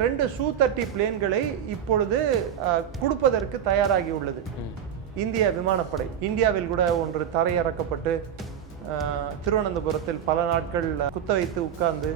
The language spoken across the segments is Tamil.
2 சூ-30 பிளேன்களை இப்பொழுது கொடுப்பதற்கு தயாராகி உள்ளது இந்திய விமானப்படை. இந்தியாவில் கூட ஒன்று தரையிறக்கப்பட்டு திருவனந்தபுரத்தில் பல நாட்கள் குத்த வைத்து உட்கார்ந்து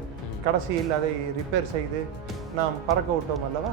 கடைசியில் அதை ரிப்பேர் செய்து நாம் பறக்க விட்டோம் அல்லவா.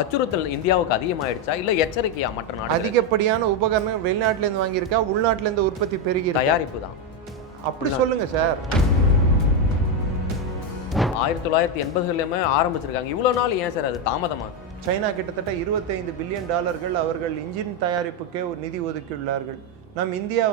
அச்சுறுத்தல் இந்தியாவுக்கு அதிகமாயிடுச்சா இல்ல எச்சரிக்கையா? மற்ற நாடு அதிகப்படியான உபகரணம் வெளிநாட்டுல இருந்து வாங்கியிருக்கா, உள்நாட்டுல இருந்து உற்பத்தி பெருகி தயாரிப்பு தான் அப்படி சொல்லுங்க சார். 1980களிலுமே ஆரம்பிச்சிருக்காங்க. இவ்வளவு நாள் ஏன் சார் அது தாமதமா? சைனா கிட்டத்தட்ட $25 பில்லியன் அவர்கள் இன்ஜின் தயாரிப்புக்கே ஒரு நிதி ஒதுக்கியுள்ளார்கள். நம் இந்தியா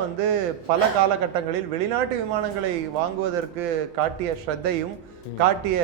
பல காலகட்டங்களில் வெளிநாட்டு விமானங்களை வாங்குவதற்கு காட்டிய ஸ்ரத்தையும் காட்டிய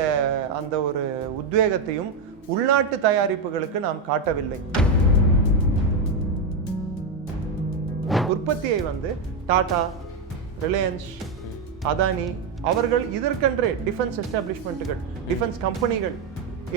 அந்த ஒரு உத்வேகத்தையும் உள்நாட்டு தயாரிப்புகளுக்கு நாம் காட்டவில்லை. உற்பத்தியை டாடா, ரிலையன்ஸ், அதானி அவர்கள் இதற்கென்றே டிஃபென்ஸ் எஸ்டாப்ளிஷ்மெண்ட்டுகள், டிஃபென்ஸ் கம்பெனிகள்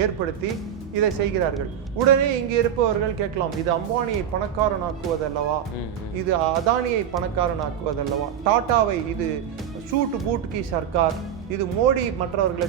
ஏற்படுத்தி இதை செய்கிறார்கள். உடனே இங்கே இருப்பவர்கள் கேட்கலாம், இது அம்பானியை பணக்காரனாக்குவதல்லவா, இது அதானியை பணக்காரனாக்குவதல்லவா, டாட்டாவை இது சூட் பூட் கி சர்க்கார், இது மோடி மற்றவர்களை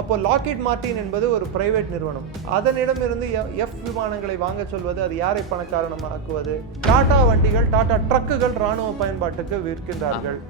அப்போ லாக்ஹீட் மார்டின் என்பது ஒரு பிரைவேட் நிறுவனம். அதனிடமிருந்து எஃப் விமானங்களை வாங்க சொல்வது அது யாரை பணக்காரனாக்குவது? டாடா வண்டிகள், டாடா ட்ரக்குகள் ராணுவ பயன்பாட்டுக்கு விற்கின்றார்கள்.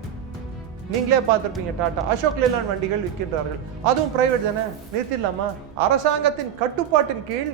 நீங்களே பார்த்துருப்பீங்க, டாடா அசோக் லேலாண்ட் வண்டிகள் விற்கின்றார்கள். அதுவும் பிரைவேட் தானே, நிறுத்திடலாமா? அரசாங்கத்தின் கட்டுப்பாட்டின் கீழ்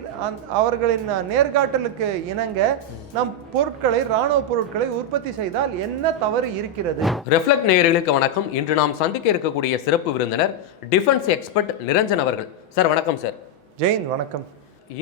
அவர்களின் நேர்காட்டலுக்கு இணங்க நம் பொருட்களை, ராணுவ பொருட்களை உற்பத்தி செய்தால் என்ன தவறு இருக்கிறது? ரெஃப்ளெக்ட் நேயர்களுக்கு வணக்கம். இன்று நாம் சந்திக்க இருக்கக்கூடிய சிறப்பு விருந்தினர் டிஃபென்ஸ் எக்ஸ்பர்ட் நிரஞ்சன் அவர்கள். சார் வணக்கம். சார் ஜெயின் வணக்கம்.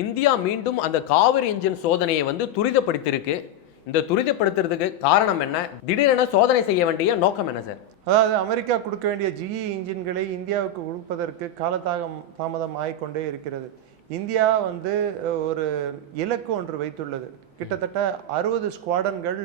இந்தியா மீண்டும் அந்த காவிரி இன்ஜின் சோதனையை துரிதப்படுத்தியிருக்கு. இந்த துரிதப்படுத்துறதுக்கு காரணம் என்ன? திடீரென சோதனை செய்ய வேண்டிய நோக்கம் என்ன சார்? அதாவது அமெரிக்கா கொடுக்க வேண்டிய GE இன்ஜின்களை இந்தியாவுக்கு கொடுப்பதற்கு தாமதம் ஆகிக்கொண்டே இருக்கிறது. இந்தியா ஒரு இலக்கு ஒன்று வைத்துள்ளது. கிட்டத்தட்ட 60 ஸ்குவாடன்கள்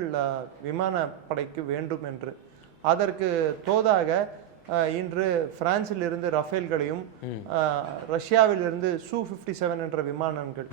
விமானப்படைக்கு வேண்டும் என்று. அதற்கு தோதாக இன்று பிரான்சில் இருந்து ரஃபேல்களையும் ரஷ்யாவில் இருந்து Su-57 என்ற விமானங்கள்,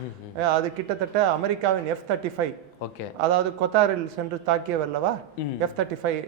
அது கிட்டத்தட்ட அமெரிக்காவின் F-35, அதாவது கொத்தாரில் சென்று தாக்கியவல்லவா F-35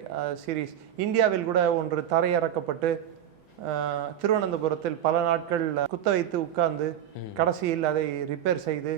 சீரீஸ், இந்தியாவில் கூட ஒன்று தரையிறக்கப்பட்டு திருவனந்தபுரத்தில் பல நாட்கள் குத்த வைத்து உட்கார்ந்து கடைசியில் அதை ரிப்பேர் செய்து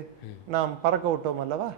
நாம் பறக்க விட்டோம் அல்லவா.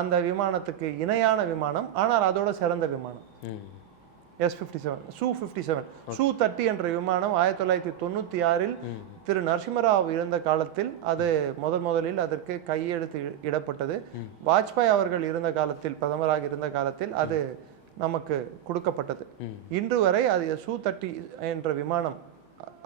அந்த விமானத்துக்கு இணையான விமானம், ஆனால் அதோட சிறந்த விமானம் Su-57. Su-30 என்ற விமானம் 1996 திரு நரசிம்மராவ் இருந்த காலத்தில் அது முதலில் அதற்கு கையெழுத்து இடப்பட்டது. வாஜ்பாய் அவர்கள் இருந்த காலத்தில், பிரதமராக இருந்த காலத்தில் அது நமக்கு கொடுக்கப்பட்டது. இன்று வரை அது Su-30 என்ற விமானம்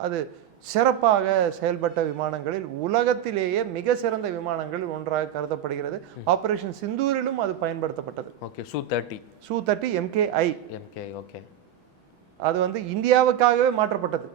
அது சிறப்பாக செயல்பட்ட விமானங்களில் உலகத்திலேயே மிக சிறந்த விமானங்களில் ஒன்றாக கருதப்படுகிறது. ஆபரேஷன் சிந்தூரிலும் அது பயன்படுத்தப்பட்டது. Su-30 MKI. அது இந்தியாவுக்காகவே மாற்றப்பட்டது.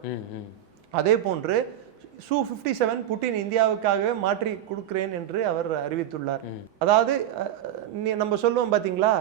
அதே போன்று Su-57 புட்டின் இந்தியாவுக்காகவே மாற்றி கொடுக்கிறேன் என்று அவர் அறிவித்துள்ளார். அதாவது நம்ம சொல்லுவோம் பாத்தீங்களா,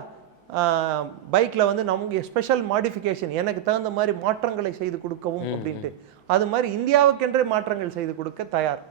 பைக்ல நமக்கு ஸ்பெஷல் மாடிஃபிகேஷன், எனக்கு தகுந்த மாதிரி மாற்றங்களை செய்து கொடுக்கவும் அப்படின்ட்டு, அது மாதிரி இந்தியாவுக்கென்றே மாற்றங்கள் செய்து கொடுக்க தயார்.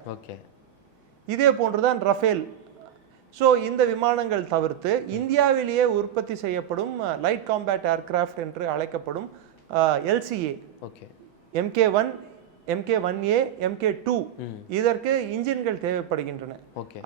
இதே போன்றுதான் ரஃபேல். ஸோ இந்த விமானங்கள் தவிர்த்து இந்தியாவிலேயே உற்பத்தி செய்யப்படும் லைட் காம்பேட் ஏர்கிராஃப்ட் என்று அழைக்கப்படும் LCA, MK1, MK1A, MK2 இதற்கு இன்ஜின்கள் தேவைப்படுகின்றன.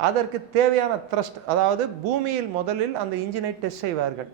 அதற்கு தேவையான த்ரஸ்ட், அதாவது பூமியில் முதலில் அந்த இன்ஜினை டெஸ்ட் செய்வார்கள்.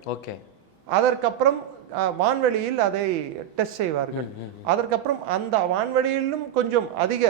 அதற்கப்புறம் வான்வெளியில் அதை டெஸ்ட் செய்வார்கள். அதற்கப்புறம் அந்த வான்வெளியிலும் கொஞ்சம் அதிக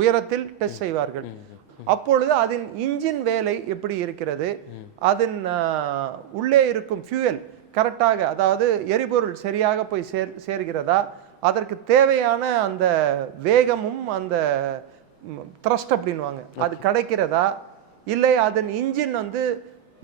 உயரத்தில் டெஸ்ட் செய்வார்கள். அப்பொழுது அதன் இன்ஜின் வேலை எப்படி இருக்கிறது, அதன் உள்ளே இருக்கும் ஃபியூயல் கரெக்டாக, அதாவது எரிபொருள் சரியாக போய் சேர்கிறதா, அதற்கு தேவையான அந்த வேகமும் அந்த த்ரஸ்ட் அப்படின்வாங்க அது கிடைக்கிறதா, இல்லை அதன் இன்ஜின்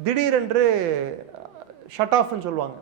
திடீரென்று ஷட் ஆஃப்னு சொல்லுவாங்க,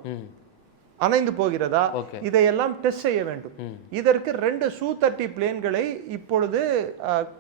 அணைந்து போகிறதா, இதையெல்லாம் டெஸ்ட் செய்ய வேண்டும். இதற்கு 2 Su-30 பிளேன்களை இப்பொழுது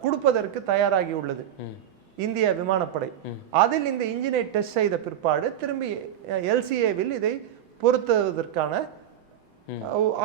கொடுப்பதற்கு தயாராகி உள்ளது இந்திய விமானப்படை. அதில் இந்த இன்ஜினை டெஸ்ட் செய்த பிற்பாடு திரும்பி LCAவில் இதை பொருத்துவதற்கான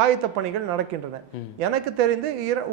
ஆயத்த பணிகள் நடக்கின்றன. எனக்கு தெரிந்து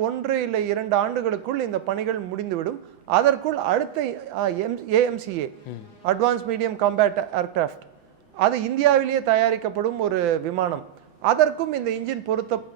1 இல்லை 2 ஆண்டுகளுக்குள் இந்த பணிகள் முடிந்துவிடும். அதற்குள் அடுத்த AMCA, advance medium combat aircraft, அது இந்தியாவிலேயே தயாரிக்கப்படும் ஒரு விமானம். அதற்கும் இந்த இன்ஜின்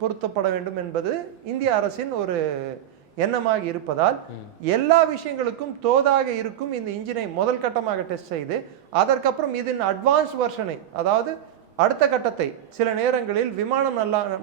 பொருத்தப்பட வேண்டும் என்பது இந்திய அரசின் ஒரு எண்ணமாக இருப்பதால் எல்லா விஷயங்களுக்கும் தோதாக இருக்கும் இந்த இன்ஜினை முதல் கட்டமாக டெஸ்ட் செய்து அதற்கப்புறம் இதன் அட்வான்ஸ் வெர்ஷனை, அதாவது அடுத்த கட்டத்தை, சில நேரங்களில் விமானம்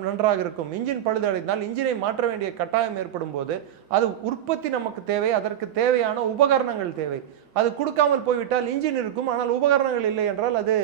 நன்றாக இருக்கும், இன்ஜின் பழுதடைந்தால் இன்ஜினை மாற்ற வேண்டிய கட்டாயம் ஏற்படும் போது அது உற்பத்தி நமக்கு தேவை, அதற்கு தேவையான உபகரணங்கள் தேவை. அது கொடுக்காமல் போய்விட்டால் இன்ஜின் இருக்கும், ஆனால் உபகரணங்கள் இல்லை என்றால் அது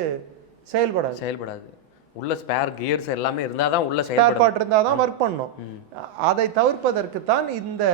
செயல்படாது. உள்ள ஸ்பேர் கியர்ஸ் எல்லாமே இருந்தால் தான் உள்ள ஸ்பேர் பார்ட் இருந்தால் தான் ஒர்க் பண்ணும். அதை தவிர்ப்பதற்கு தான் இந்த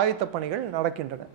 ஆயத்த பணிகள் நடக்கின்றன.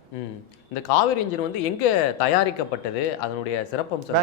இந்த காவேரி இன்ஜின் வந்து எங்கே தயாரிக்கப்பட்டது, அதனுடைய சிறப்பம்சம்?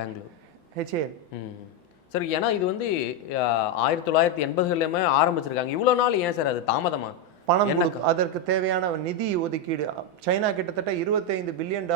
பெங்களூர் HAL. சரி, ஏன்னா இது வந்து 1980களிலுமே ஆரம்பிச்சிருக்காங்க. இவ்வளோ நாள் ஏன் சார் அது தாமதமா? பணம் அதற்கு தேவையான நிதி ஒதுக்கீடு. சைனா கிட்டத்தட்ட $25 பில்லியன்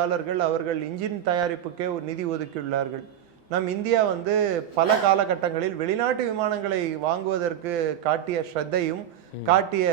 அவர்கள் இன்ஜின் தயாரிப்புக்கே நிதி ஒதுக்கியுள்ளார்கள். நம் இந்தியா வந்து பல காலகட்டங்களில் வெளிநாட்டு விமானங்களை வாங்குவதற்கு காட்டிய ஸ்ரத்தையும் காட்டிய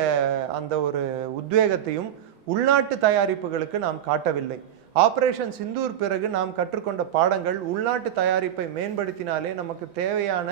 அந்த ஒரு உத்வேகத்தையும் உள்நாட்டு தயாரிப்புகளுக்கு நாம் காட்டவில்லை. ஆபரேஷன் சிந்தூர் பிறகு நாம் கற்றுக்கொண்ட பாடங்கள், உள்நாட்டு தயாரிப்பை மேம்படுத்தினாலே நமக்கு தேவையான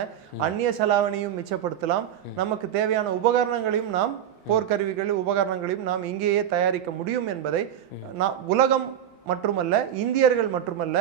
அந்நிய செலாவணியும் மிச்சப்படுத்தலாம், நமக்கு தேவையான உபகரணங்களையும் நாம் போர்க்கருவிகள் உபகரணங்களையும் நாம் இங்கேயே தயாரிக்க முடியும் என்பதை உலகம் மட்டுமல்ல, இந்தியர்கள் மட்டுமல்ல,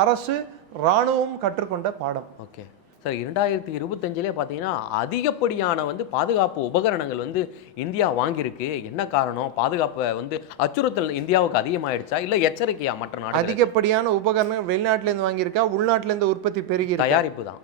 அரசு இராணுவம் கற்றுக்கொண்ட பாடம். ஓகே சார், 2025 பார்த்தீங்கன்னா அதிகப்படியான வந்து பாதுகாப்பு உபகரணங்கள் வந்து இந்தியா வாங்கியிருக்கு. என்ன காரணம்? பாதுகாப்பை வந்து அச்சுறுத்தல் இந்தியாவுக்கு அதிகமாயிடுச்சா, இல்லை எச்சரிக்கையா மற்ற நாடு? அதிகப்படியான உபகரணங்கள் வெளிநாட்டிலேருந்து வாங்கியிருக்கா, உள்நாட்டிலேருந்து உற்பத்தி பெருகி தயாரிப்பு தான்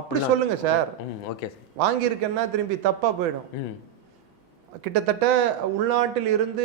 அப்படி சொல்லுங்க சார். ஓகே சார், வாங்கியிருக்கேன்னா திரும்பி தப்பா போயிடும். கிட்டத்தட்ட உள்நாட்டில் இருந்து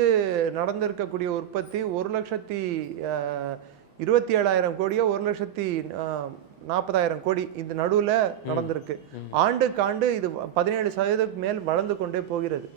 நடந்திருக்கக்கூடிய உற்பத்தி 1,27,000 கோடியோ 1,40,000 கோடி இந்த நடுவில் நடந்திருக்கு. ஆண்டுக்கு ஆண்டு இது 17% மேல் வளர்ந்து கொண்டே போகிறது.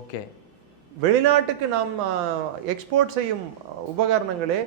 ஓகே, வெளிநாட்டுக்கு நாம் எக்ஸ்போர்ட் செய்யும் உபகரணங்களே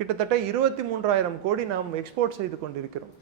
கிட்டத்தட்ட 23,000 கோடி நாம் எக்ஸ்போர்ட் செய்து கொண்டிருக்கிறோம்.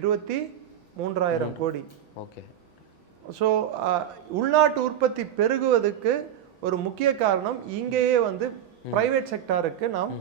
23,000 கோடி. ஓகே, ஸோ உள்நாட்டு உற்பத்தி பெருகுவதற்கு ஒரு முக்கிய காரணம் இங்கேயே வந்து பிரைவேட் செக்டாருக்கு நாம்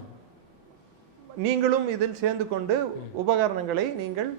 நீங்களும் இதில் சேர்ந்து கொண்டு உபகரணங்களை நீங்கள்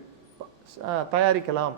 தயாரிக்கலாம்.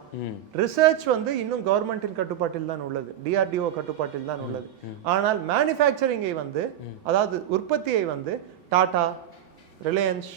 ரிசர்ச் வந்து இன்னும் கவர்மெண்டின் கட்டுப்பாட்டில் தான் உள்ளது, DRDO கட்டுப்பாட்டில் தான் உள்ளது. ஆனால் மேனுஃபேக்சரிங்கை வந்து, அதாவது உற்பத்தியை வந்து டாடா, ரிலையன்ஸ்,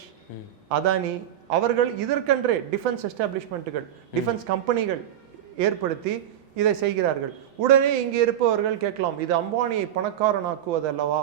அதானி அவர்கள் இதற்கென்றே டிஃபென்ஸ் எஸ்டாப்ளிஷ்மெண்ட்டுகள், டிஃபென்ஸ் கம்பெனிகள் ஏற்படுத்தி இதை செய்கிறார்கள். உடனே இங்கே இருப்பவர்கள் கேட்கலாம், இது அம்பானியை பணக்காரனாக்குவதல்லவா,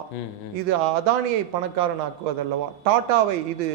இது அதானியை பணக்காரனாக்குவதல்லவா, டாட்டாவை இது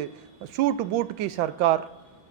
சூட் பூட் கி சர்க்கார்,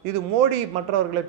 இது மோடி மற்றவர்களை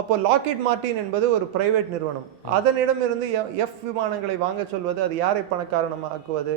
அப்போ லாக்ஹீட் மார்டின் என்பது ஒரு பிரைவேட் நிறுவனம், அதனிடமிருந்து F விமானங்களை வாங்க சொல்வது அது யாரை பணக்காரனாக்குவது?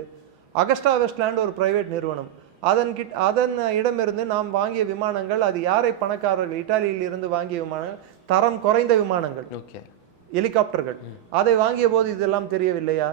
அகஸ்டா வெஸ்ட்லேண்ட் ஒரு பிரைவேட் நிறுவனம், அதன் இடமிருந்து நாம் வாங்கிய விமானங்கள் அது யாரை பணக்காரர்கள்? இத்தாலியில் இருந்து வாங்கிய விமானங்கள், தரம் குறைந்த விமானங்கள், ஹெலிகாப்டர்கள், அதை வாங்கிய போது இதெல்லாம் தெரியவில்லையா?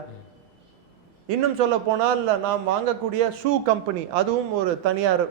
இன்னும் சொல்ல போனால் நாம் வாங்கக்கூடிய ஷூ கம்பெனி அதுவும் ஒரு தனியார்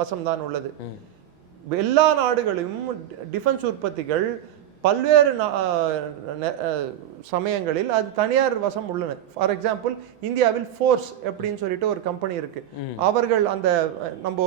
வசம்தான் உள்ளது. எல்லா நாடுகளிலும் டிஃபென்ஸ் உற்பத்திகள் பல்வேறு சமயங்களில் அது தனியார் வசம் உள்ளன. ஃபார் எக்ஸாம்பிள் இந்தியாவில் ஃபோர்ஸ் அப்படின்னு சொல்லிட்டு ஒரு கம்பெனி இருக்கு. அவர்கள் அந்த நம்ம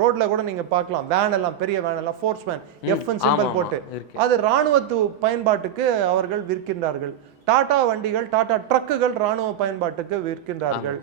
ரோட்ல கூட நீங்க பார்க்கலாம், வேன் எல்லாம், பெரிய வேன் எல்லாம் ஃபோர்ஸ் வேன், எஃப்என் சிம்பல் போட்டு, அது ராணுவத்து பயன்பாட்டுக்கு அவர்கள் விற்கின்றார்கள். டாடா வண்டிகள், டாடா ட்ரக்குகள் ராணுவ பயன்பாட்டுக்கு விற்கின்றார்கள்.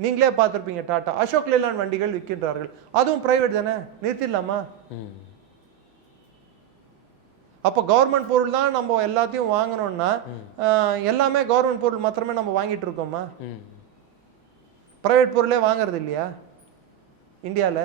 நீங்களே பார்த்திருப்பீங்க, டாடா அசோக் லேலாண்ட் வண்டிகள் விற்கின்றார்கள். அதுவும் பிரைவேட் தானே, நிறுத்திடலாமா? அப்போ கவர்மெண்ட் பொருள் தான் நம்ம எல்லாத்தையும் வாங்கணும்னா எல்லாமே கவர்மெண்ட் பொருள் மாத்திரமே நம்ம வாங்கிட்டு இருக்கோமா? பிரைவேட் பொருளே வாங்குறது இல்லையா இந்தியாவில்?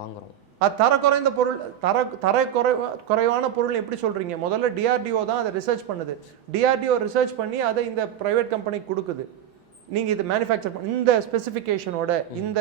வாங்குறோம். அது தர குறைந்த பொருள், குறைவான பொருள் எப்படி சொல்றீங்க? முதல்ல DRDO தான் அதை ரிசர்ச் பண்ணுது. DRDO ரிசர்ச் பண்ணி அதை இந்த பிரைவேட் கம்பெனிக்கு கொடுக்குது. நீங்க இது மேனுஃபேக்சர் இந்த ஸ்பெசிஃபிகேஷனோட இந்த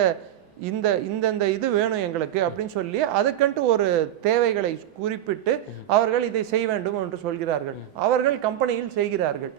இந்த இந்த இது வேணும் எங்களுக்கு அப்படின்னு சொல்லி அதுக்கண்டு ஒரு தேவைகளை குறிப்பிட்டு அவர்கள் இதை செய்ய வேண்டும் என்று சொல்கிறார்கள். அவர்கள் கம்பெனியில் செய்கிறார்கள்.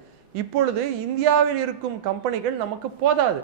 இப்பொழுது இந்தியாவில் இருக்கும் கம்பெனிகள் நமக்கு போதாது,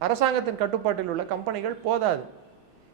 அரசாங்கத்தின் கட்டுப்பாட்டில் உள்ள கம்பெனிகள் போதாது.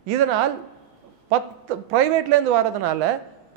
இதனால் 10 பிரைவேட்லேருந்து வர்றதுனால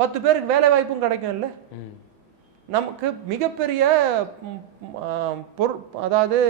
10 பேருக்கு வேலை வாய்ப்பும் கிடைக்கும் இல்லை? நமக்கு மிகப்பெரிய பொருள், அதாவது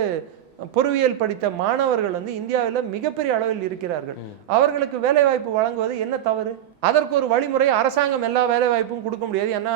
பொறியியல் படித்த மாணவர்கள் வந்து இந்தியாவில் மிகப்பெரிய அளவில் இருக்கிறார்கள். அவர்களுக்கு வேலை வாய்ப்பு வழங்குவது என்ன தவறு? அதற்கு ஒரு வழிமுறை, அரசாங்கம் எல்லா வேலை வாய்ப்பும் கொடுக்க முடியாது, ஏன்னா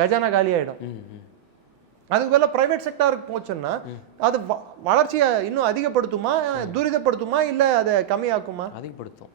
கஜானா காலி ஆயிடும். அதுக்கு மேல பிரைவேட் செக்டாருக்கு போச்சுன்னா அது வளர்ச்சியை இன்னும் அதிகப்படுத்துமா, துரிதப்படுத்துமா, இல்ல அதை கம்மியாக்குமா? அதிகப்படுத்தும்.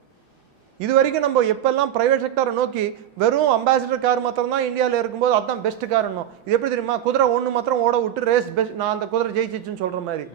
இது வரைக்கும் நம்ம எப்பெல்லாம் பிரைவேட் செக்டரை நோக்கி வெறும் அம்பாசிடர் கார் மாத்திரம் தான் இந்தியாவில் இருக்கும்போது அதுதான் பெஸ்ட் காரணம். இது எப்படி தெரியுமா, குதிரை ஒன்று மாத்திரம் ஓட விட்டு ரேஸ் பெஸ்ட், நான் அந்த குதிரை ஜெயிச்சிச்சுன்னு சொல்ற மாதிரி.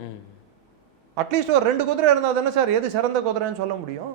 அட்லீஸ்ட் ஒரு 2 குதிரை இருந்தால் தானே சார் எது சிறந்த குதிரைன்னு சொல்ல முடியும்.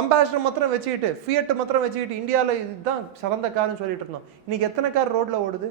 அம்பாசிடர் மாத்திரம் வச்சுக்கிட்டு, ஃபியட் மாத்திரம் வச்சுக்கிட்டு இந்தியாவில் இதுதான் சிறந்த கார்னு சொல்லிட்டு இருந்தோம். இன்னைக்கு எத்தனை கார் ரோட்ல ஓடுது?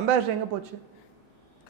அம்பாசிடர் எங்க போச்சு?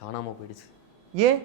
காணாம போயிடுச்சு. ஏன்?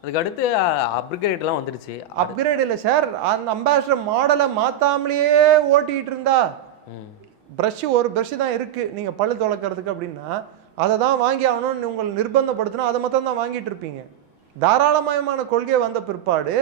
அதுக்கு அடுத்து அப்கிரேட்லாம் வந்துடுச்சு. அப்கிரேட் இல்லை சார், அந்த அம்பாசிடர் மாடலை மாத்தாமலேயே ஓட்டிட்டு இருந்தா, ஒரு பிரஷ் தான் இருக்கு நீங்க பல்லு துளக்கிறதுக்கு அப்படின்னா அதை தான் வாங்கி ஆகணும்னு உங்களை நிர்பந்தப்படுத்தினா அதை மாத்திரம் தான் வாங்கிட்டு இருப்பீங்க. தாராளமயமான கொள்கை வந்த பிற்பாடு,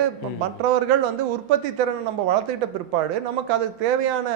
மற்றவர்கள் வந்து உற்பத்தி திறனை நம்ம வளர்த்துக்கிட்ட பிற்பாடு, நமக்கு அதுக்கு தேவையான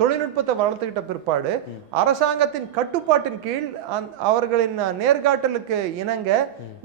தொழில்நுட்பத்தை வளர்த்துக்கிட்ட பிற்பாடு, அரசாங்கத்தின் கட்டுப்பாட்டின் கீழ் அவர்களின் நேர்காட்டலுக்கு இணங்க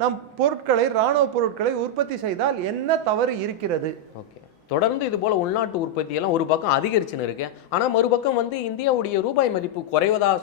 நம் பொருட்களை, இராணுவ பொருட்களை உற்பத்தி செய்தால் என்ன தவறு இருக்கிறது? ஓகே, தொடர்ந்து இது போல உள்நாட்டு உற்பத்தி எல்லாம் ஒரு பக்கம் அதிகரிச்சுன்னு இருக்கு. ஆனா மறுபக்கம் வந்து இந்தியாவுடைய ரூபாய் மதிப்பு குறைவதா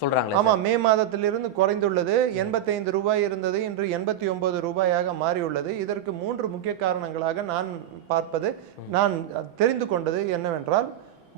சொல்றாங்க. ஆமா, மே மாதத்திலிருந்து குறைந்துள்ளது. 85 ரூபாய் இருந்தது, இன்று 89 ரூபாயாக மாறியுள்ளது. இதற்கு 3 முக்கிய காரணங்களாக நான் பார்ப்பது, நான் தெரிந்து கொண்டது என்னவென்றால்,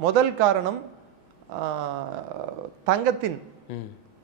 முதல் காரணம் தங்கத்தின்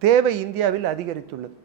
தேவை இந்தியாவில் அதிகரித்துள்ளது.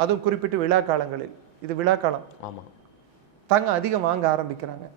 அதுவும் குறிப்பிட்டு விழா காலங்களில், இது விழா காலம், ஆமா, தங்கம் அதிகம் வாங்க ஆரம்பிக்கிறாங்க.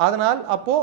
அதனால் அப்போ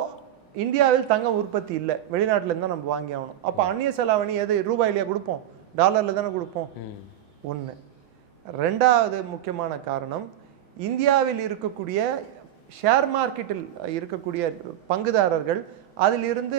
இந்தியாவில் தங்கம் உற்பத்தி இல்லை, வெளிநாட்டில இருந்தா நம்ம வாங்கி ஆகணும். அப்போ அந்நிய செலாவணி எது ரூபாயிலேயே கொடுப்போம், டாலர்ல தானே கொடுப்போம். ஒன்று. ரெண்டாவது முக்கியமான காரணம், இந்தியாவில் இருக்கக்கூடிய ஷேர் மார்க்கெட்டில் இருக்கக்கூடிய பங்குதாரர்கள் அதிலிருந்து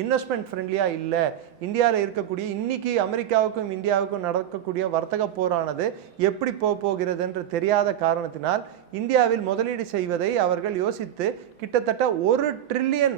இன்வெஸ்ட்மெண்ட் ஃப்ரெண்ட்லியா இல்லை. இந்தியாவில் இருக்கக்கூடிய இன்னைக்கு அமெரிக்காவுக்கும் இந்தியாவுக்கும் நடக்கக்கூடிய வர்த்தக போரானது எப்படி போகிறது என்று தெரியாத காரணத்தினால் இந்தியாவில் முதலீடு செய்வதை அவர்கள் யோசித்து கிட்டத்தட்ட 1 ட்ரில்லியன்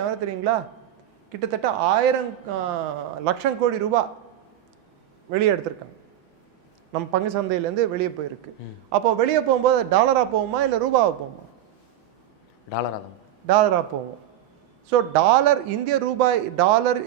எவ்வளவு தெரியுங்களா, கிட்டத்தட்ட 1000 லட்சம் கோடி ரூபாய் வெளியே எடுத்திருக்காங்க. நம்ம பங்கு சந்தையிலேருந்து வெளியே போயிருக்கு. அப்போ வெளியே போகும்போது டாலரா போகுமா இல்லை ரூபாவா போகுமா? டாலரா போகும். ஸோ டாலர், இந்திய ரூபாய் டாலர்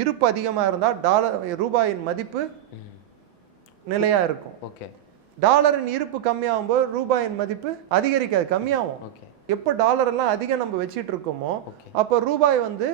இருப்பு அதிகமாக இருந்தால் ரூபாயின் மதிப்பு நிலையா இருக்கும். ஓகே. டாலரின் இருப்பு கம்மியாகும் போது ரூபாயின் மதிப்பு அதிகரிக்காது, கம்மியாகும். ஓகே. எப்போ டாலர் எல்லாம் அதிகம் நம்ம வச்சிட்டு இருக்கோமோ அப்போ ரூபாய் வந்து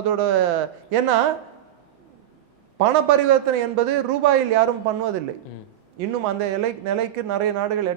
அதோட, ஏன்னா பண பரிவர்த்தனை என்பது ரூபாயில் யாரும் பண்ணுவதில்லை. இன்னும் அந்த நிலைக்கு நிறைய நாடுகள்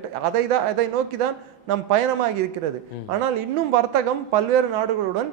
அதை நோக்கி தான் நம் பயணமாகி இருக்கிறது. ஆனால் இன்னும் வர்த்தகம் பல்வேறு நாடுகளுடன்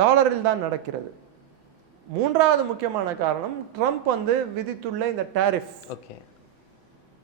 டாலரில் தான் நடக்கிறது. மூன்றாவது முக்கியமான காரணம், ட்ரம்ப் வந்து விதித்துள்ள இந்த டாரிஃப்,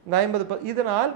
இந்த 50%. இதனால்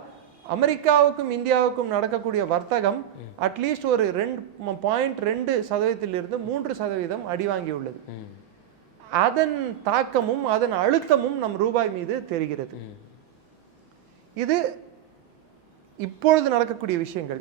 அமெரிக்காவுக்கும் இந்தியாவுக்கும் நடக்கக்கூடிய வர்த்தகம் அட்லீஸ்ட் ஒரு 2.2% 3% அடி வாங்கியுள்ளது. அதன் தாக்கமும் அதன் அழுத்தமும் நம் ரூபாய் மீது தெரிகிறது. இது இப்பொழுது நடக்கக்கூடிய விஷயங்கள்.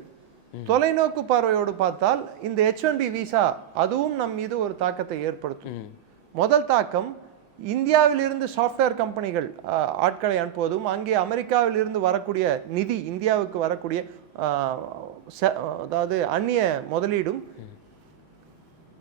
தொலைநோக்கு பார்வையோடு பார்த்தால் இந்த H1B விசா அதுவும் நம் மீது ஒரு தாக்கத்தை ஏற்படுத்தும். முதல் தாக்கம், இந்தியாவில் இருந்து சாஃப்ட்வேர் கம்பெனிகள் ஆட்களை அனுப்புவதும், அங்கே அமெரிக்காவில் இருந்து வரக்கூடிய நிதி இந்தியாவுக்கு வரக்கூடிய அதாவது அந்நிய முதலீடும்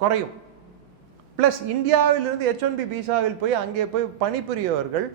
குறையும். பிளஸ் இந்தியாவிலிருந்து H1B விசாவில் போய் அங்கே போய் பணிபுரியவர்கள்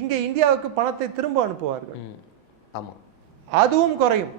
இங்கே இந்தியாவுக்கு பணத்தை திரும்ப அனுப்புவார்கள். ஆமா, அதுவும் குறையும்,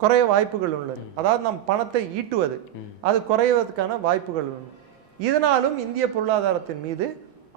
குறைய வாய்ப்புகள் உள்ளது. அதாவது நம் பணத்தை ஈட்டுவது அது குறைவதற்கான வாய்ப்புகள் உள்ளது. இதனாலும் இந்திய பொருளாதாரத்தின் மீது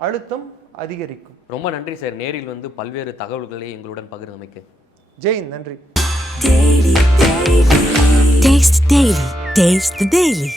அழுத்தம் அதிகரிக்கும். ரொம்ப நன்றி சார், நேரில் வந்து பல்வேறு தகவல்களை எங்களுடன் பகிர்ந்தமைக்கு. ஜெயின், நன்றி. Taste the Daily.